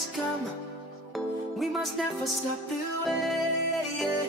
has come. We must never stop the way.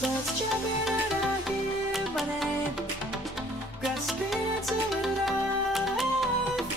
Birds jumping and I hear my name, grasping into life.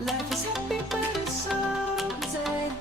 Life is happy but it's so insane.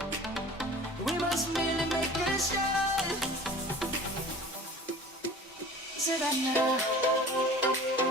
We must merely make a start. Savannah,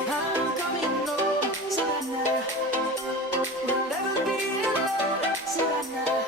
I'm coming home. Savannah, we'll never be alone. Savannah,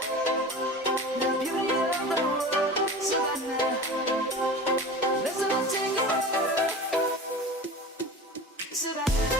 the beauty of the world. Savannah, let's all take it over. Savannah.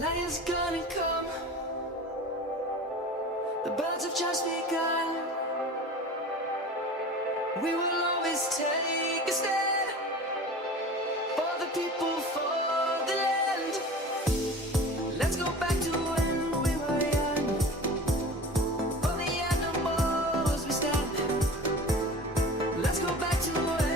Lion's gonna come. The birds have just begun. We will always take a stand.